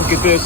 Look at this.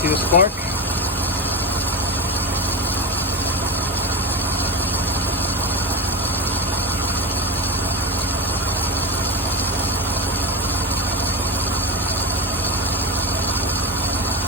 See the spark?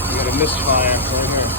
You got a misfire right here.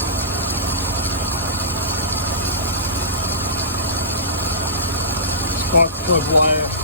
Spark plug wire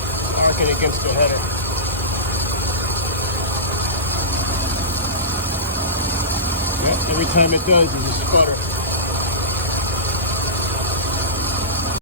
arcing against the header. Yep, every time it does, there's a sputter.